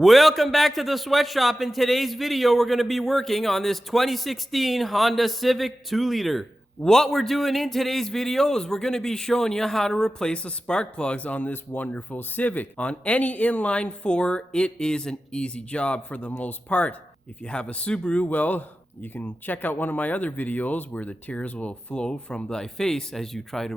Welcome back to the sweatshop. In today's video, we're going to be working on this 2016 Honda Civic 2-liter. What we're doing in today's video is we're going to be showing you how to replace the spark plugs on this wonderful Civic. On any inline 4, it is an easy job for the most part. If you have a Subaru, well, you can check out one of my other videos where the tears will flow from thy face as you try to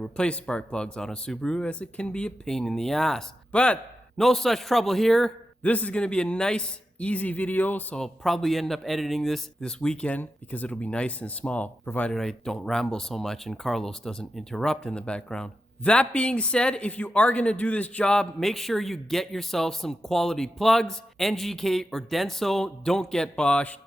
replace spark plugs on a Subaru, as it can be a pain in the ass. But no such trouble here. This is going to be a nice, easy video, so I'll probably end up editing this weekend because it'll be nice and small, provided I don't ramble so much and Carlos doesn't interrupt in the background. That being said, if you are going to do this job, make sure you get yourself some quality plugs, NGK or Denso. Don't get Bosch,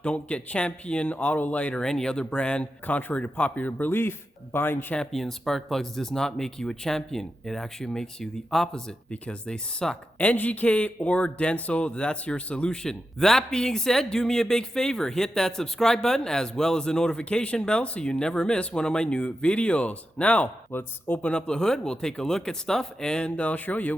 don't get Champion, Autolite, or any other brand. Contrary to popular belief, buying Champion spark plugs does not make you a champion. It actually makes you the opposite because they suck. NGK or Denso, that's your solution. That being said, do me a big favor. Hit that subscribe button as well as the notification bell so you never miss one of my new videos. Now, let's open up the hood. We'll take a look at stuff and I'll show you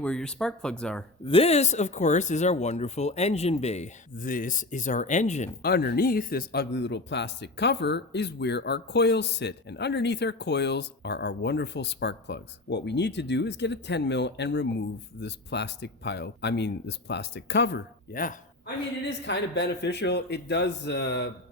where your spark plugs are. This, of course, is our wonderful engine bay. This is our engine. Underneath this ugly little plastic cover is where our coils sit. And underneath our coils are our wonderful spark plugs. What we need to do is get a 10 mil and remove this plastic this plastic cover. Yeah. I mean, it is kind of beneficial. It does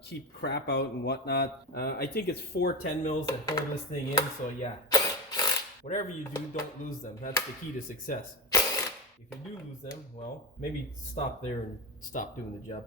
keep crap out and whatnot. I think it's 4 10 mils that hold this thing in, so yeah. Whatever you do, don't lose them. That's the key to success. If you do lose them, well, maybe stop there and stop doing the job.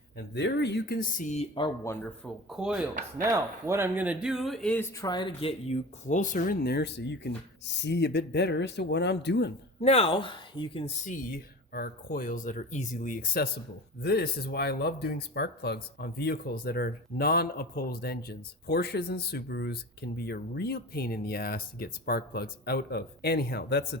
And there you can see our wonderful coils. Now, what I'm gonna do is try to get you closer in there so you can see a bit better as to what I'm doing. Now, you can see our coils that are easily accessible. This is why I love doing spark plugs on vehicles that are non-opposed engines. Porsches and Subarus can be a real pain in the ass to get spark plugs out of. Anyhow, that's a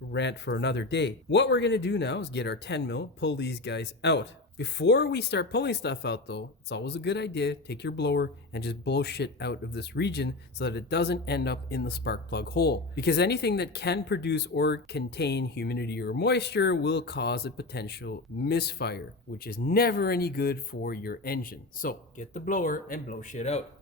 rant for another day. What we're gonna do now is get our 10 mil, pull these guys out. Before we start pulling stuff out though, it's always a good idea, take your blower and just blow shit out of this region so that it doesn't end up in the spark plug hole. Because anything that can produce or contain humidity or moisture will cause a potential misfire, which is never any good for your engine. So get the blower and blow shit out.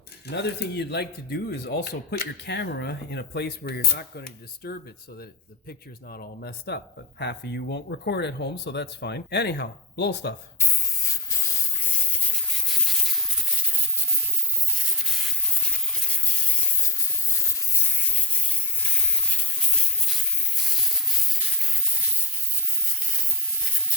Another thing you'd like to do is also put your camera in a place where you're not going to disturb it so that the picture's not all messed up. But half of you won't record at home, so that's fine. Anyhow, blow stuff.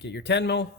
Get your 10 mil.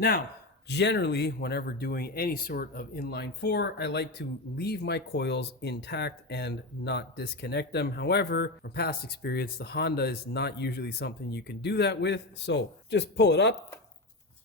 Now, generally, whenever doing any sort of inline 4, I like to leave my coils intact and not disconnect them. However, from past experience, the Honda is not usually something you can do that with. So just pull it up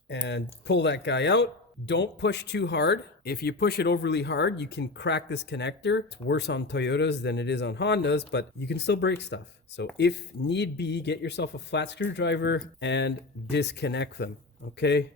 and pull that guy out. Don't push too hard. If you push it overly hard, you can crack this connector. It's worse on Toyotas than it is on Hondas, but you can still break stuff. So if need be, get yourself a flat screwdriver and disconnect them, okay?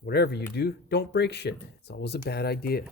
Whatever you do, don't break shit. It's always a bad idea.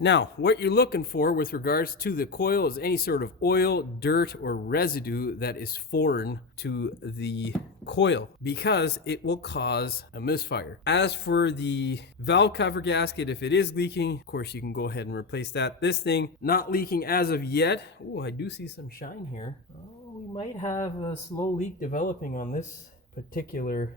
Now, what you're looking for with regards to the coil is any sort of oil, dirt, or residue that is foreign to the coil because it will cause a misfire. As for the valve cover gasket, if it is leaking, of course you can go ahead and replace that. This thing, not leaking as of yet. Oh, I do see some shine here. Oh, we might have a slow leak developing on this particular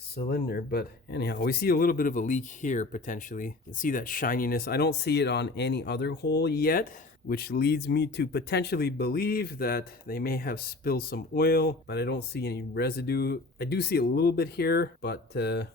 cylinder, but anyhow, we see a little bit of a leak here potentially. You can see that shininess. I don't see it on any other hole yet, which leads me to potentially believe that they may have spilled some oil, but I don't see any residue. I do see a little bit here, but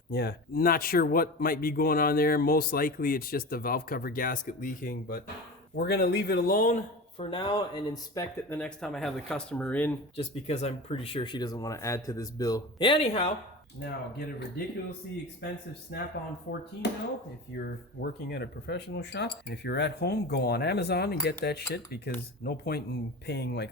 yeah, not sure what might be going on there. Most likely it's just the valve cover gasket leaking, but we're gonna leave it alone for now and inspect it the next time I have the customer in, just because I'm pretty sure she doesn't want to add to this bill. Anyhow, Now, get a ridiculously expensive Snap-on 14 mil if you're working at a professional shop. And if you're at home, go on Amazon and get that shit, because no point in paying like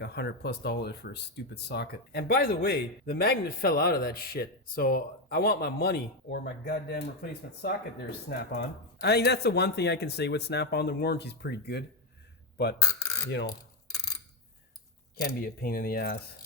$100+ for a stupid socket. And by the way, the magnet fell out of that shit. So I want my money or my goddamn replacement socket there, Snap-on. I think that's the one thing I can say with Snap-on. The warranty's pretty good, but you know, can be a pain in the ass.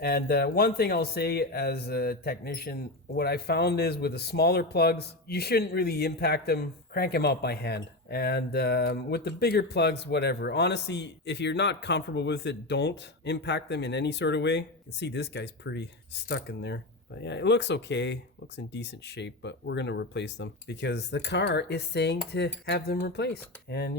And one thing I'll say as a technician, what I found is with the smaller plugs, you shouldn't really impact them. Crank them out by hand. And with the bigger plugs, whatever. Honestly, if you're not comfortable with it, don't impact them in any sort of way. You can see this guy's pretty stuck in there. But yeah, it looks okay. Looks in decent shape, but we're gonna replace them because the car is saying to have them replaced. And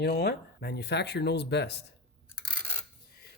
you know what? Manufacturer knows best.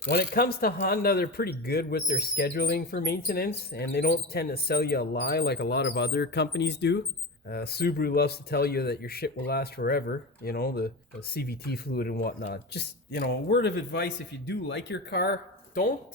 When it comes to Honda, they're pretty good with their scheduling for maintenance, and they don't tend to sell you a lie like a lot of other companies do. Subaru loves to tell you that your shit will last forever, you know, the CVT fluid and whatnot. Just, you know, a word of advice, if you do like your car, don't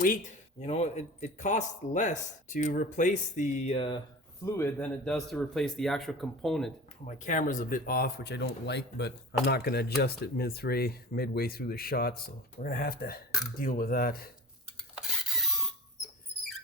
wait. You know, it costs less to replace the fluid than it does to replace the actual component. My camera's a bit off, which I don't like, but I'm not gonna adjust it midway through the shot, so we're gonna have to deal with that.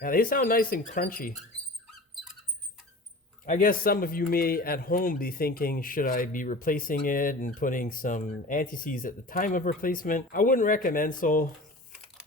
Now they sound nice and crunchy. I guess some of you may at home be thinking, should I be replacing it and putting some anti-seize at the time of replacement? I wouldn't recommend so.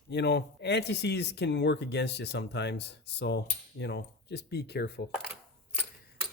You know, anti-seize can work against you sometimes, so, you know, just be careful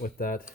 with that.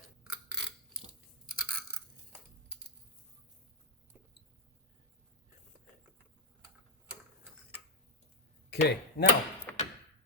Okay, now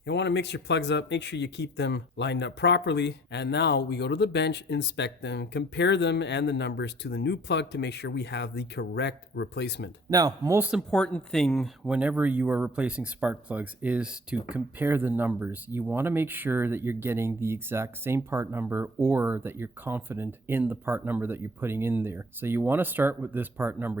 you want to mix your plugs up, make sure you keep them lined up properly. And now we go to the bench, inspect them, compare them and the numbers to the new plug to make sure we have the correct replacement. Now, most important thing whenever you are replacing spark plugs is to compare the numbers. You want to make sure that you're getting the exact same part number or that you're confident in the part number that you're putting in there. So you want to start with this part number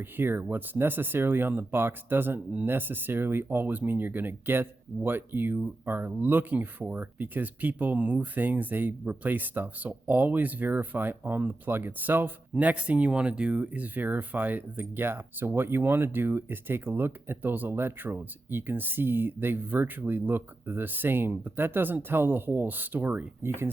here. What's necessarily on the box doesn't necessarily always mean you're going to get what you are looking for, because people move things, they replace stuff. So always verify on the plug itself. Next thing you want to do is verify the gap. So what you want to do is take a look at those electrodes. You can see they virtually look the same, but that doesn't tell the whole story. You can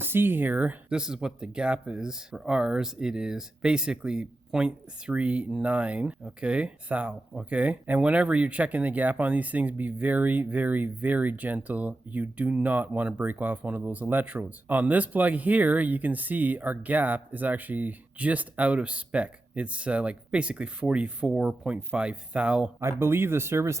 see here, this is what the gap is for ours. It is basically 0.39, okay, thou, okay? And whenever you're checking the gap on these things, be very, very, very gentle. You do not want to break off one of those electrodes. On this plug here, you can see our gap is actually just out of spec. It's like basically 44.5 thou. I believe the service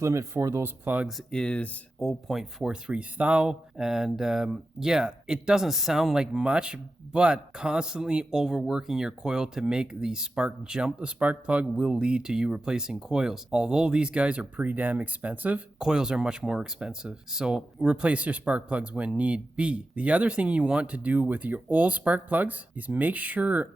limit for those plugs is 0.43 thou. And yeah, it doesn't sound like much, but constantly overworking your coil to make the spark jump the spark plug will lead to you replacing coils. Although these guys are pretty damn expensive, coils are much more expensive. So replace your spark plugs when need be. The other thing you want to do with your old spark plugs is make sure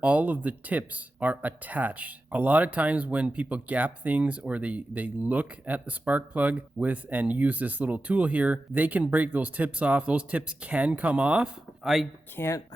all of the tips are attached. A lot of times when people gap things or they look at the spark plug with and use this little tool here, they can break those tips off. Those tips can come off. I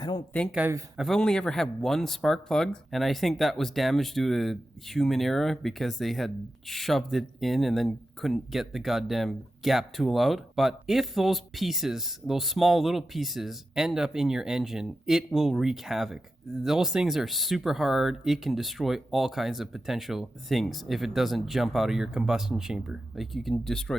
don't think I've only ever had one spark plug, and I think that was damaged due to human error because they had shoved it in and then couldn't get the goddamn gap tool out. But if those pieces, those small little pieces, end up in your engine, it will wreak havoc. Those things are super hard. It can destroy all kinds of potential things if it doesn't jump out of your combustion chamber. Like you can destroy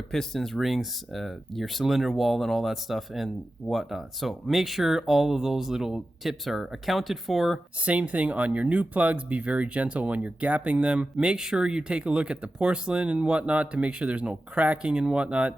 pistons, rings, your cylinder wall and all that stuff and whatnot. So make sure all of those little tips are accounted for. Same thing on your new plugs. Be very gentle when you're gapping them. Make sure you take a look at the porcelain and whatnot to make sure there's no cracking and whatnot.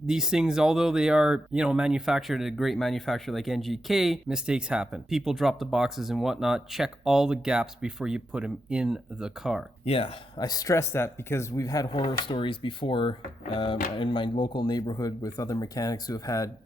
These things, although they are, manufactured at a great manufacturer like NGK, mistakes happen. People drop the boxes and whatnot. Check all the gaps before you put them in the car. Yeah, I stress that because we've had horror stories before in my local neighborhood with other mechanics who have had,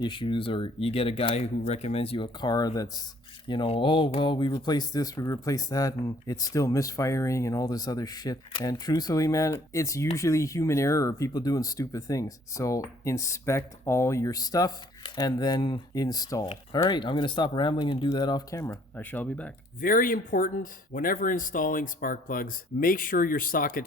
issues, or you get a guy who recommends you a car that's, oh, well, we replaced this, we replaced that, and it's still misfiring and all this other shit. And truthfully, man, it's usually human error or people doing stupid things. So inspect all your stuff. and then install. All right, I'm gonna stop rambling and do that off camera. I shall be back. Very important, whenever installing spark plugs, make sure your socket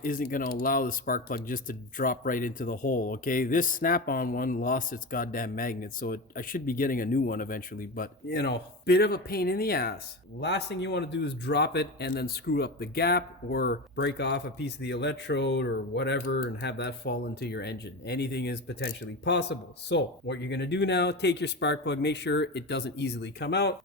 isn't gonna allow the spark plug just to drop right into the hole, okay? This snap-on one lost its goddamn magnet, so I should be getting a new one eventually, but you know, bit of a pain in the ass. Last thing you wanna do is drop it and then screw up the gap or break off a piece of the electrode or whatever and have that fall into your engine. Anything is potentially possible. So what you're gonna do now, take your spark plug, make sure it doesn't easily come out,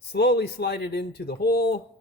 slowly slide it into the hole,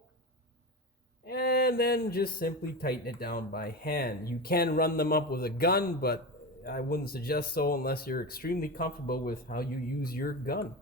and then just simply tighten it down by hand. You can run them up with a gun, but I wouldn't suggest so unless you're extremely comfortable with how you use your gun.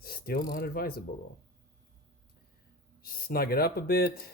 Still not advisable though. Snug it up a bit.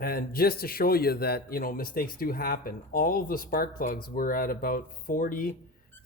And just to show you that, you know, mistakes do happen, all of the spark plugs were at about 40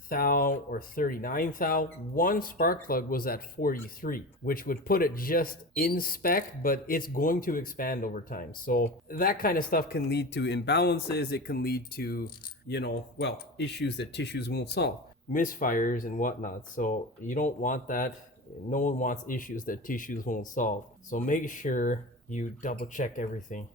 thou or 39 thou. One spark plug was at 43, which would put it just in spec, but it's going to expand over time. So that kind of stuff can lead to imbalances. It can lead to, you know, well, issues that tissues won't solve, misfires and whatnot. So you don't want that. No one wants issues that tissues won't solve. So make sure you double check everything.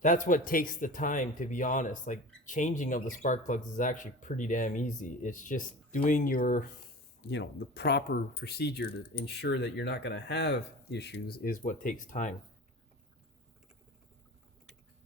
That's what takes the time, to be honest. Like, changing of the spark plugs is actually pretty damn easy. It's just doing your, you know, the proper procedure to ensure that you're not going to have issues is what takes time.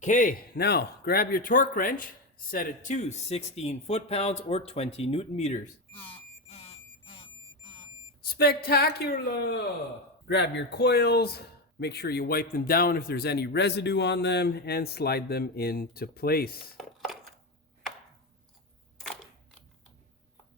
Okay, now grab your torque wrench, set it to 16 foot-pounds or 20 Newton meters. Spectacular! Grab your coils, make sure you wipe them down if there's any residue on them, and slide them into place.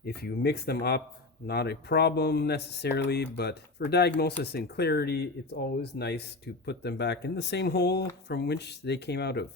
If you mix them up, not a problem necessarily, but for diagnosis and clarity, it's always nice to put them back in the same hole from which they came out of.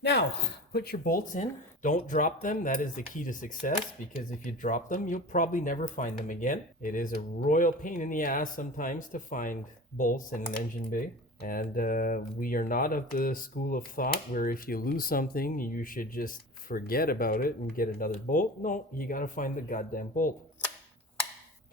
Now, put your bolts in. Don't drop them. That is the key to success, because if you drop them, you'll probably never find them again. It is a royal pain in the ass sometimes to find bolts in an engine bay. And we are not of the school of thought where if you lose something, you should just forget about it and get another bolt. No, you gotta find the goddamn bolt.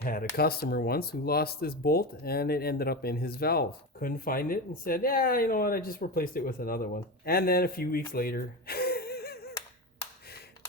Had a customer once who lost this bolt and it ended up in his valve. Couldn't find it and said, yeah, you know what, I just replaced it with another one. And then a few weeks later,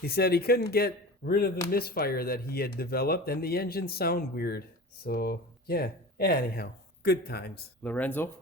he said he couldn't get rid of the misfire that he had developed and the engine sounded weird. So, yeah. Anyhow, good times. Lorenzo,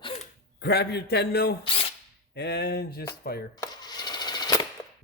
grab your 10 mil and just fire.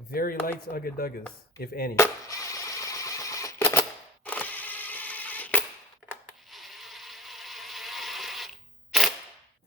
Very light ugga-duggas, if any.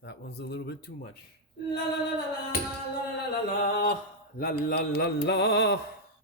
That one's a little bit too much. La la la la la la la la la la la.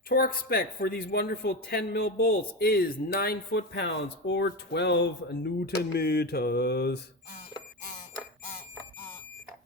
Torque spec for these wonderful 10 mil bolts is 9 foot-pounds or 12 Newton meters.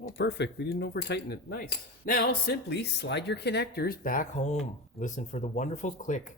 Oh, perfect. We didn't over-tighten it. Nice. Now, simply slide your connectors back home. Listen for the wonderful click.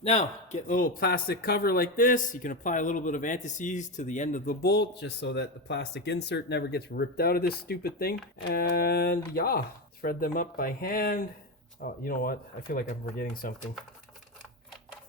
Now, get a little plastic cover like this. You can apply a little bit of anti-seize to the end of the bolt just so that the plastic insert never gets ripped out of this stupid thing. And yeah, thread them up by hand. Oh, you know what? I feel like I'm forgetting something.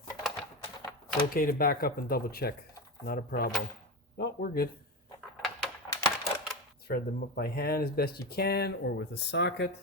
It's okay to back up and double check. Not a problem. No, we're good. Thread them up by hand as best you can or with a socket.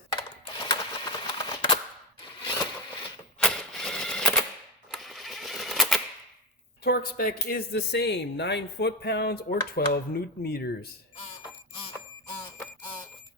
Torque spec is the same, 9 foot-pounds or 12 Newton meters.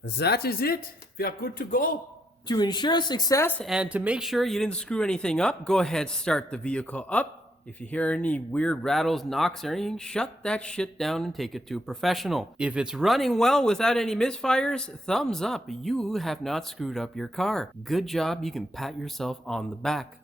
That is it. We are good to go. To ensure success and to make sure you didn't screw anything up, go ahead, start the vehicle up. If you hear any weird rattles, knocks, or anything, shut that shit down and take it to a professional. If it's running well without any misfires, thumbs up. You have not screwed up your car. Good job. You can pat yourself on the back.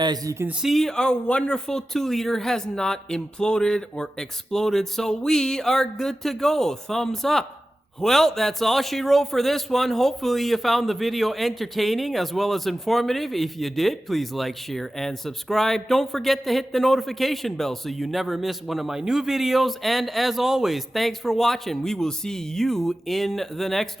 As you can see, our wonderful 2-liter has not imploded or exploded, so we are good to go. Thumbs up. Well, that's all she wrote for this one. Hopefully you found the video entertaining as well as informative. If you did, please like, share, and subscribe. Don't forget to hit the notification bell so you never miss one of my new videos. And as always, thanks for watching. We will see you in the next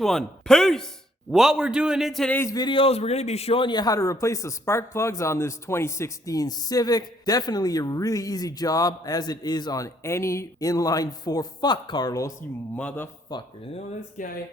one. Peace! What we're doing in today's video is we're going to be showing you how to replace the spark plugs on this 2016 Civic. Definitely a really easy job, as it is on any inline 4. Fuck, Carlos, you motherfucker. You know this guy?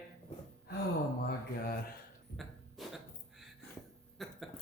Oh my god.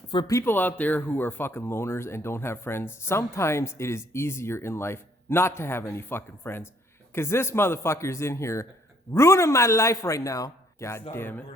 For people out there who are fucking loners and don't have friends, sometimes it is easier in life not to have any fucking friends. Because this motherfucker's in here ruining my life right now. God damn it.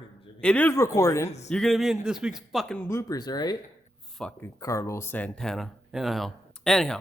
It is recording. You're going to be in this week's fucking bloopers, alright? Fucking Carlos Santana. Anyhow,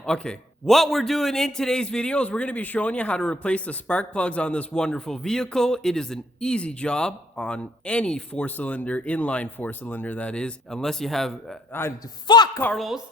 okay. What we're doing in today's video is we're going to be showing you how to replace the spark plugs on this wonderful vehicle. It is an easy job on any 4-cylinder, inline 4-cylinder that is. Unless you have... fuck, Carlos!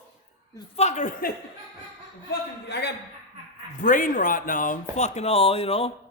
Fucking... I got brain rot now. I'm fucking all, you know?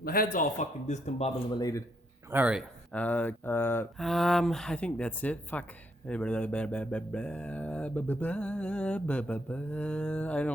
My head's all fucking discombobulated. All right. I think that's it. Fuck. I don't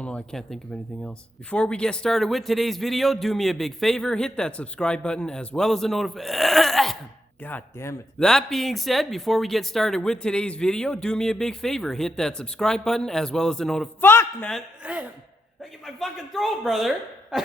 know. I can't think of anything else. Before we get started with today's video, do me a big favor. Hit that subscribe button as well as the notification. God damn it. That being said, before we get started with today's video, do me a big favor. Hit that subscribe button as well as the notification. Fuck, man. I get my fucking throat, brother. I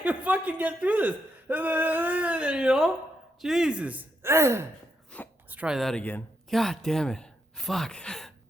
can't fucking get through this. You know? Jesus. Let's try that again. God damn it. Fuck.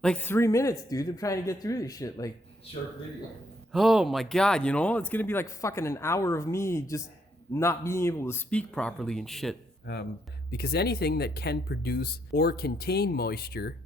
Like 3 minutes, dude. I'm trying to get through this shit. Like, short video. Oh my god, you know? It's gonna be like fucking an hour of me just not being able to speak properly and shit. Because anything that can produce or contain moisture.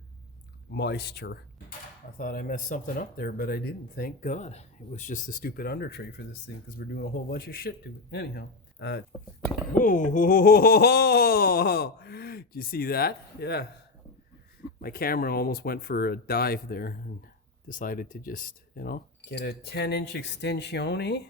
I thought I messed something up there, but I didn't. Thank God. It was just a stupid under tray for this thing because we're doing a whole bunch of shit to it. Anyhow. Whoa. Did you see that? Yeah. My camera almost went for a dive there and decided to just, you know, get a 10-inch extensione.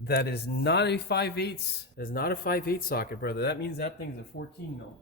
That is not a 5/8. That's not a 5/8 socket, brother. That means that thing's a 14 mil.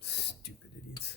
Stupid idiots.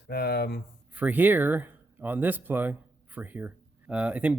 For here, on this plug, for here, tricky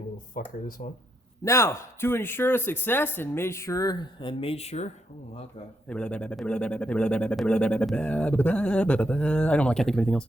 little fucker, this one. Now, to ensure success and made sure, oh my god. I don't know, I can't think of anything else.